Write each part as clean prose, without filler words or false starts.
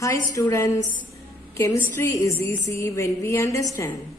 Hi students, chemistry is easy when we understand.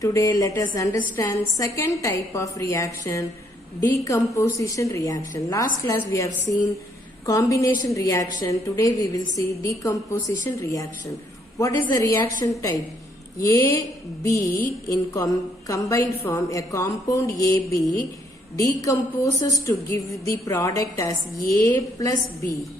Today let us understand second type of reaction, decomposition reaction. Last class we have seen combination reaction. Today we will see decomposition reaction. What is the reaction type? AB in combined form, a compound AB decomposes to give the product as A plus B.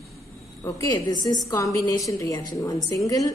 Okay, this is combination reaction. One single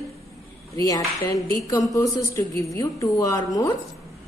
reactant decomposes to give you two or more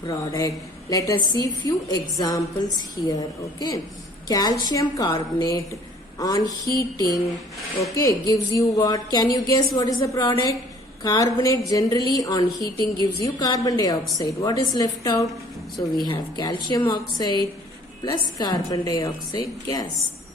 product. Let us see few examples here. Okay, calcium carbonate on heating, okay, gives you what? Can you guess what is the product? Carbonate generally on heating gives you carbon dioxide. What is left out? So we have calcium oxide plus carbon dioxide gas.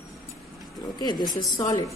Okay, this is solid.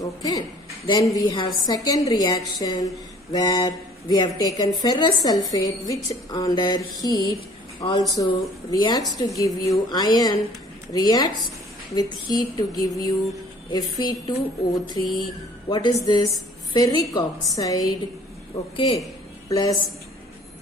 Okay, then we have second reaction where we have taken ferrous sulfate, which under heat also reacts to give you iron, reacts with heat to give you Fe2O3. What is this? Ferric oxide, okay, plus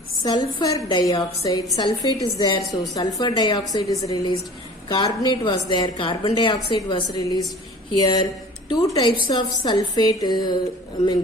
sulfur dioxide. Sulfate is there, so sulfur dioxide is released. Carbonate was there, carbon dioxide was released. Here two types of sulfate,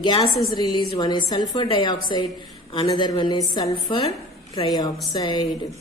gas is released. One is sulfur dioxide, another one is sulfur trioxide.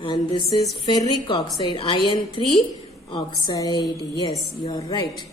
And this is ferric oxide, iron 3 oxide. Yes, you are right.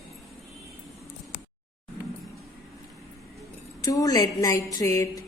2 lead nitrate,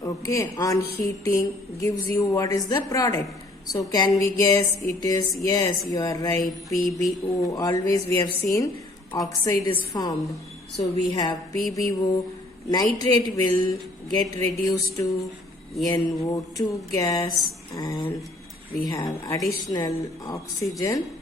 okay, on heating gives you what is the product? So can we guess? It is, yes, you are right, PbO. Always we have seen oxide is formed. So we have PbO. Nitrate will get reduced to NO2 gas and we have additional oxygen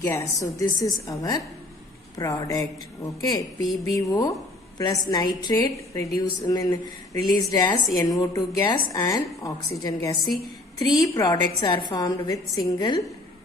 gas. So this is our product. Okay, PbO plus nitrate released as NO2 gas and oxygen gas. See, three products are formed with single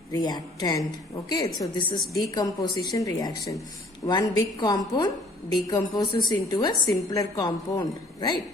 reactant. Okay, so this is decomposition reaction. One big compound decomposes into a simpler compound, right?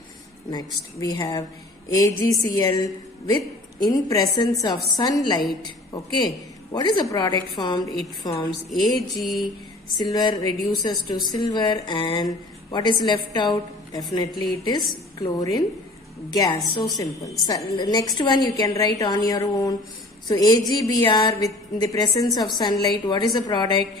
Next, we have AgCl with in presence of sunlight. Okay, what is the product formed? It forms Ag, silver reduces to silver, and what is left out? Definitely it is chlorine gas. So simple. So next one you can write on your own. So AgBr with in the presence of sunlight, what is the product?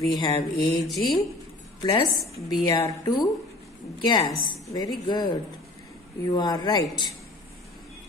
We have Ag plus Br2 gas. Very good. You are right.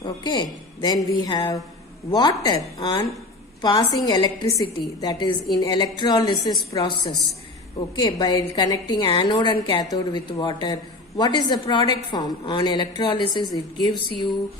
Okay. Then we have water on passing electricity, that is in electrolysis process. Okay, by connecting anode and cathode with water. What is the product form? On electrolysis, it gives you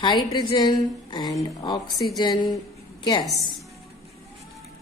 hydrogen and oxygen gas.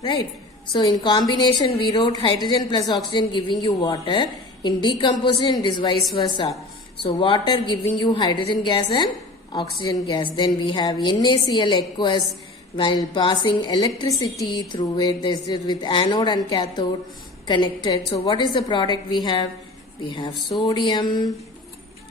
Right? So in combination, we wrote hydrogen plus oxygen giving you water. In decomposition, it is vice versa. So water giving you hydrogen gas and oxygen gas. Then we have NaCl aqueous while passing electricity through it. This is with anode and cathode connected. So what is the product we have? We have sodium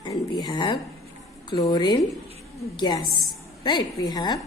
and we have chlorine gas, right? We have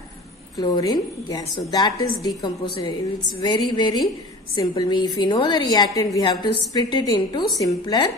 chlorine gas. So that is decomposition. It's very, very simple. If we know the reactant, we have to split it into simpler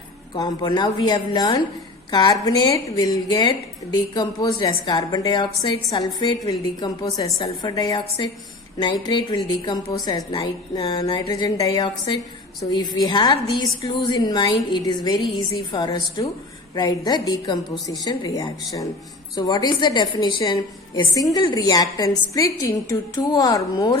compound. Now we have learned carbonate will get decomposed as carbon dioxide, sulfate will decompose as sulfur dioxide, nitrate will decompose as nitrogen dioxide. So if we have these clues in mind, it is very easy for us to write the decomposition reaction. So what is the definition? A single reactant split into two or more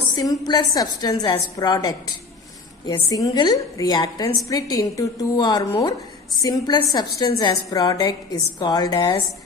simpler substance as product. A single reactant split into two or more simpler substance as product is called as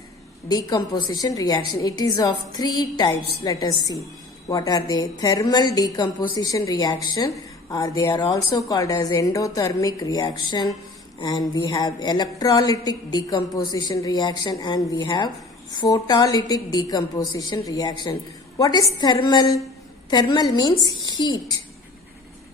decomposition reaction. It is of three types. Let us see. What are they? Thermal decomposition reaction, or they are also called as endothermic reaction, and we have electrolytic decomposition reaction, and we have photolytic decomposition reaction. What is thermal? Thermal means heat.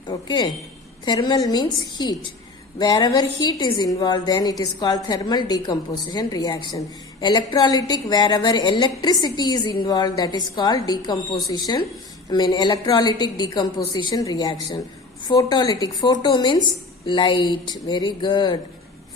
Okay, thermal means heat. Wherever heat is involved, then it is called thermal decomposition reaction. Electrolytic, wherever electricity is involved, that is called electrolytic decomposition reaction. Photolytic, photo means light. Very good.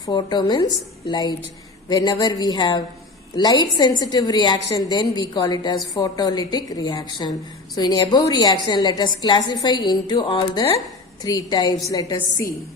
Photo means light. Whenever we have light sensitive reaction, then we call it as photolytic reaction. So in above reaction, let us classify into all the three types. Let us see.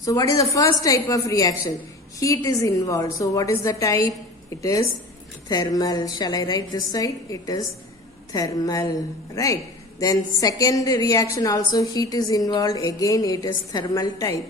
So what is the first type of reaction? Heat is involved. So what is the type? It is thermal. Shall I write this side? It is thermal. Right. Then second reaction also heat is involved. Again it is thermal type.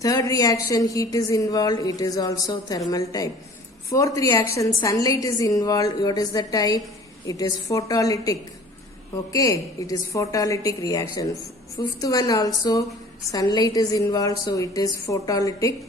Third reaction heat is involved. It is also thermal type. Fourth reaction sunlight is involved. What is the type? It is photolytic. Okay. It is photolytic reaction. Fifth one also sunlight is involved, so it is photolytic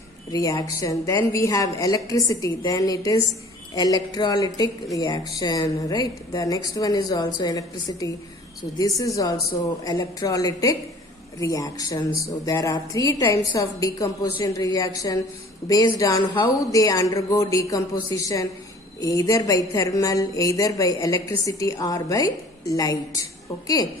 reaction. Then we have electricity, then it is electrolytic reaction, right? The next one is also electricity, so this is also electrolytic reaction. So there are three types of decomposition reaction based on how they undergo decomposition, either by thermal, either by electricity or by light. Okay,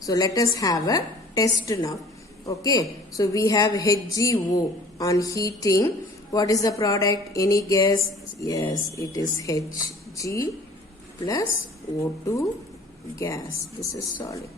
so let us have a test now. Okay, so we have HgO on heating. What is the product? Any guess? Yes, it is Hg plus O2 gas. This is solid.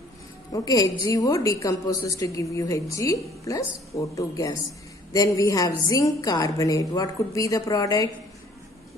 Okay, HgO decomposes to give you Hg plus O2 gas. Then we have zinc carbonate. What could be the product?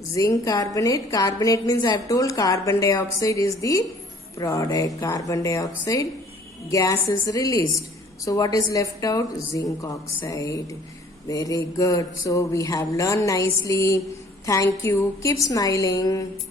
Zinc carbonate. Carbonate means I have told carbon dioxide is the product. Carbon dioxide gas is released. So what is left out? Zinc oxide. Very good. So we have learned nicely. Thank you. Keep smiling.